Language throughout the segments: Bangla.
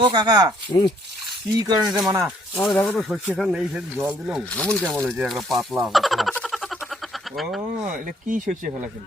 ও কাকা কি করেন রে মানা? আমার দেখো তো সর্ষে খান নেই, সে জল দিলাম এমন কেমন হয়েছে একটা পাতলা। ও এটা কি সর্ষে ফেলা কেন?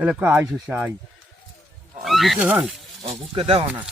এলে আই সর্ষে আই বুঝতে খান বুকে দাও না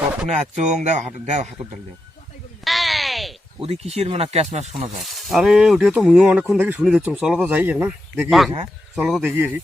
কখনো চোখ দাও হাতের ডাল দাও। ওদি কিসের মানে ক্যাশ ম্যাচ শোনা যায়? আরে ওটা তো মুইও অনেকক্ষণ থেকে শুনি দিচ্ছ। চলো তো যাই না দেখি আসি। হ্যাঁ চলো তো দেখি আসি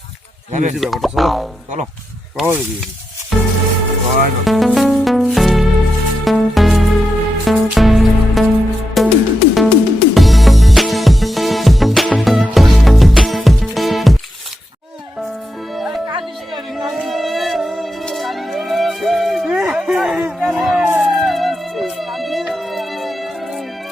ব্যাপারটা। চলো চলো চলো দেখি আসি।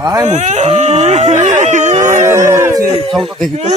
काय मुझे चलो तो देखी तो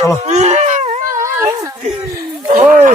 चलो ओए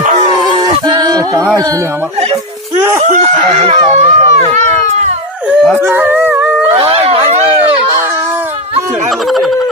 काय सुने हमारा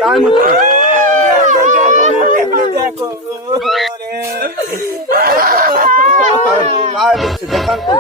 काय मुझे देखा तो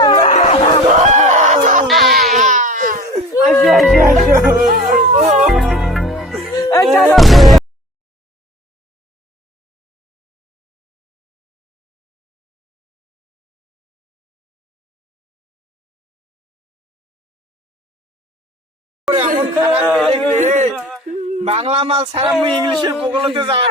বাংলা মাল ছাড়া মুই ইংলিশের বগলতে যাওয়ার।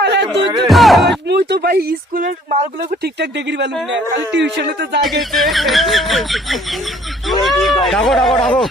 মুই তো ভাই স্কুলের মালগুলো ঠিকঠাক দেখি পেলাম না, খালি টিউশনে তো যা গেছে। ডাকো ডাকো ডাকো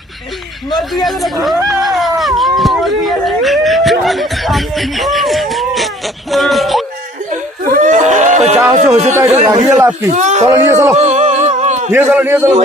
যা হচ্ছে হয়েছে তাই রাগিয়ে লাভ কি? চলো নিয়ে চলো নিয়ে চলো নিয়ে চলো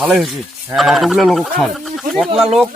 ভালোই হয়েছে। কতগুলো লোক খান, কতলা লোক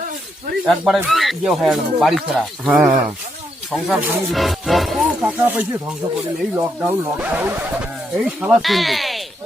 একবারে ইয়ে হয়ে গেল বাড়ি ছাড়া। হ্যাঁ সংসার ভেঙে দিচ্ছে। কত টাকা পয়সা ধ্বংস করে এই লকডাউন এই শালা চলবে।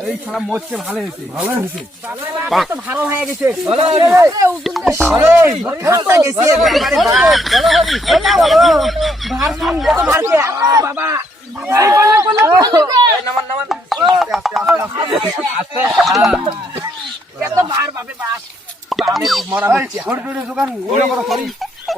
এই ছাড়া মরছে ভালো হয়েছে। ভালো হয়েছে ভালো হয়ে গেছে।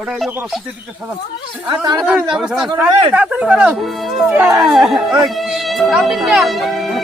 ওটা ইয়ে করো শীতে দিতে সাজান।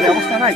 ব্যবস্থা নাই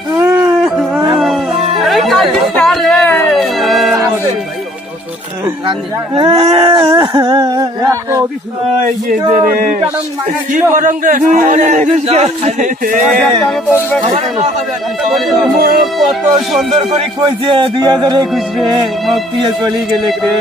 কত সুন্দর করে কইছে 2021 রে মুখ দিয়ে চলে গেলে রে।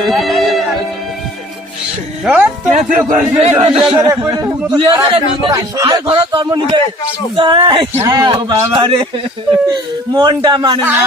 মনটা মানে না,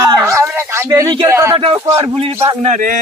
প্রেমিকের কথাটাও কর ভুলি পাক না রে।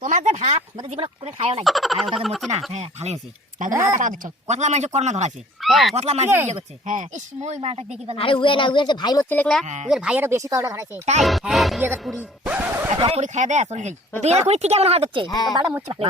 তোমার যে ভাত মতো জীবন করে খায়ও নাই, ওটা তো মরছি না। হ্যাঁ ভালো আছে। কতলা মানুষ করোনা ধরাছে, কতলা মানুষ বিয়ে করছে। হ্যাঁ ইস মই মালটা দেখি। আরে উয়ে না উয়ের যে ভাই মরছিল না, উয়ের ভাই আরো বেশি করোনা ধরাছে। তাই হ্যাঁ 2020 একটা করে খাইয়া দে চলে যাই 2020 থেকে এমন হাত হচ্ছে বাড়া মুচ্ছে ভালো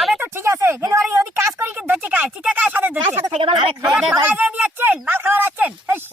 হবে তো ঠিক আছে কিন্তু আরে যদি কাজ করি কি ধরছে কাজ চিটা কাজ সাথে ধরছে সাথে থেকে ভালো খাইয়া দে দাও দিচ্ছেন মাল খাওয়ার আছেন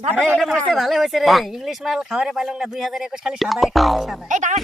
আরে এটা মরছে ভালো হইছে রে ইংলিশ মাল খাওয়ারে পাইলাম না 2021 খালি সাদাই খাওয়া সাদা এই বাংলা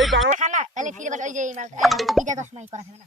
এই বাংলা খানা তাহলে ফিরে বল ওই যে মাল বিদা 10 মাই করা খাবে না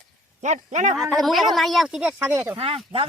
না তাহলে মুই এখন নাইয়া সিধে সাজে যাও হ্যাঁ যাও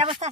ব্যবস্থা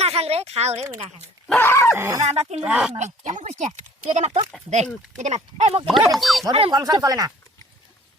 না খান রে খাও রে মুই না খান আমরা তিন কেমন কইছ তুই এটা মার তো দেখ এটা মার এই মুখ মরে কম সম চলে না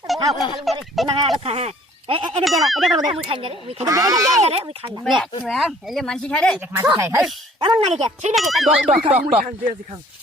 খাও খালু রে এই মাগা আগে খা হ্যাঁ এটা দে না এটা করব দে মুই খাই রে মুই খাই রে মুই খাই না এলে মানসি খাই রে মানসি খাই এমন নাকি কে ঠিক নাকি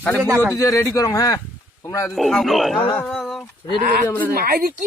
তাহলে মুই ওদি যে রেডি করম হ্যাঁ তোমরা খাও রেডি করি আমরা মাইরি কি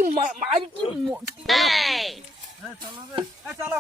চলো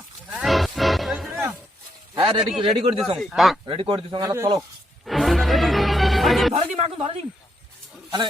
হ্যাঁ রেডি করে দিছ রেডি করে দিছ না চলো ধরে দি মাগুন ধরে দি আরে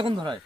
এখন ধরায়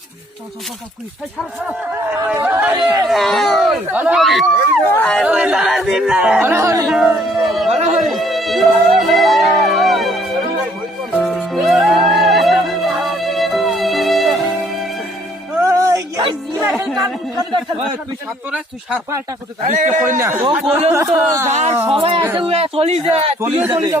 তুই সাত করে তুই সার পাল্টা করতে করি না ও বলো তো যার সবাই আছে ওয়া চলি যা চলি যা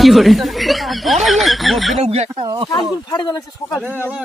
কি করে মোর দিনে উয়া কালগুল ফাড়ে গেছে সকাল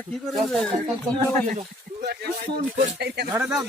কি করে ধরে দাও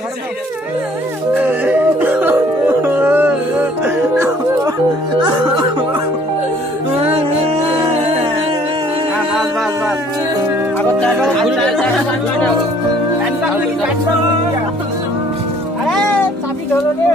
বাস আবার জায়গা আরে চাবি ধরো রে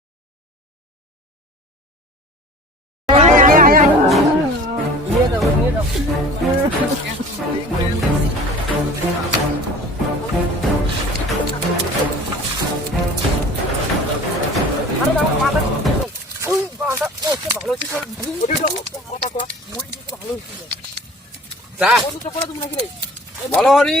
বলো হরি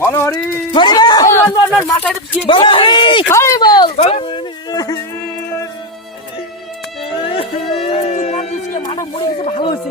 বলো হরি মাথায় মাথা মরে গেছে ভালো হয়েছে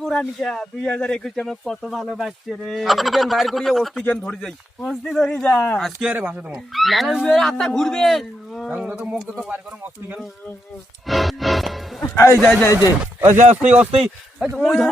পুরানিকা 2021 আমার কত ভালো বাচ্চে রে আপনি কেন বাইর করিয়ে অস্তি কেন ধরে যাই মস্তি ধরি যা আজকে আরে ভাষা তোমার না আত্মা ঘুরবে বাংলা তো মুখ তো বাইর করো অস্তি কেন এই যাই ওই যে অস্তি ওই ধর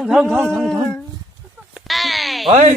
ওই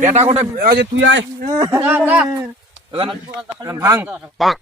বেটা কোটা ওই যে তুই আয় ভাঙ পাক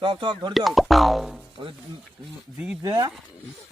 চল ধরে চল ওই দিকে যা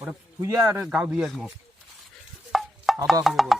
ওটা ফুইয়া আর গাও দিয়ে আসবো খাওয়া দাওয়া করবো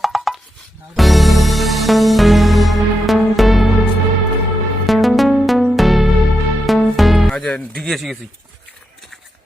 আজ দিকে এসে গেছি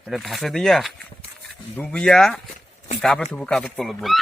এটা ভাসে দিয়া ডুবিয়া ডাবে থুবো কাদের তলত বল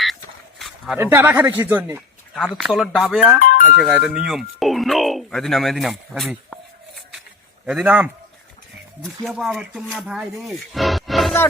ডাবা খাবে কি জন্য কাদের তলত ডাবেয়া আসে এটা নিয়ম এদিন নাম দেখিয়া পাওয়া হচ্ছে না ভাই রে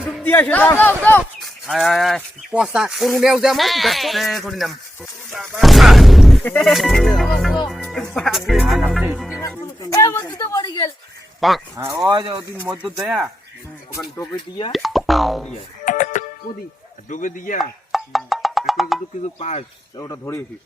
ডুব দিয়ে আসে দাও আয় পচা করু নেও যেমন করি নাম ওই যে ওদিন মধ্য দেয়া ওখানে ডুবে দিয়া ডুবে দিয়া একটা যদি কিছু পাস ওটা ধরে আসিস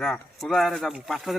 যা কোথায় আরে যাবো 5 টাকা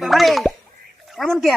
এমন কি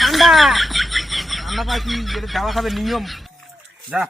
ঠান্ডা পাখি যেটা যাওয়া খাবে নিয়ম যা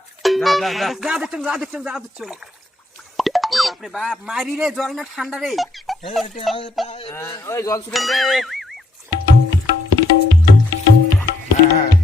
দেখছেন বাপরে বাপ মারি রে জল না ঠান্ডা রে ওই জল শুকেন রে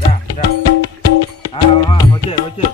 যা হচ্ছে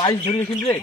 বাইশ ধরিয়েছিল রে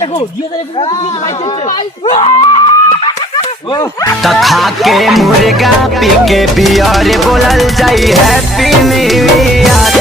দেখো 2021 खा के मुर्गा पी के पियर बोलल जाई हैप्पी न्यू ईयर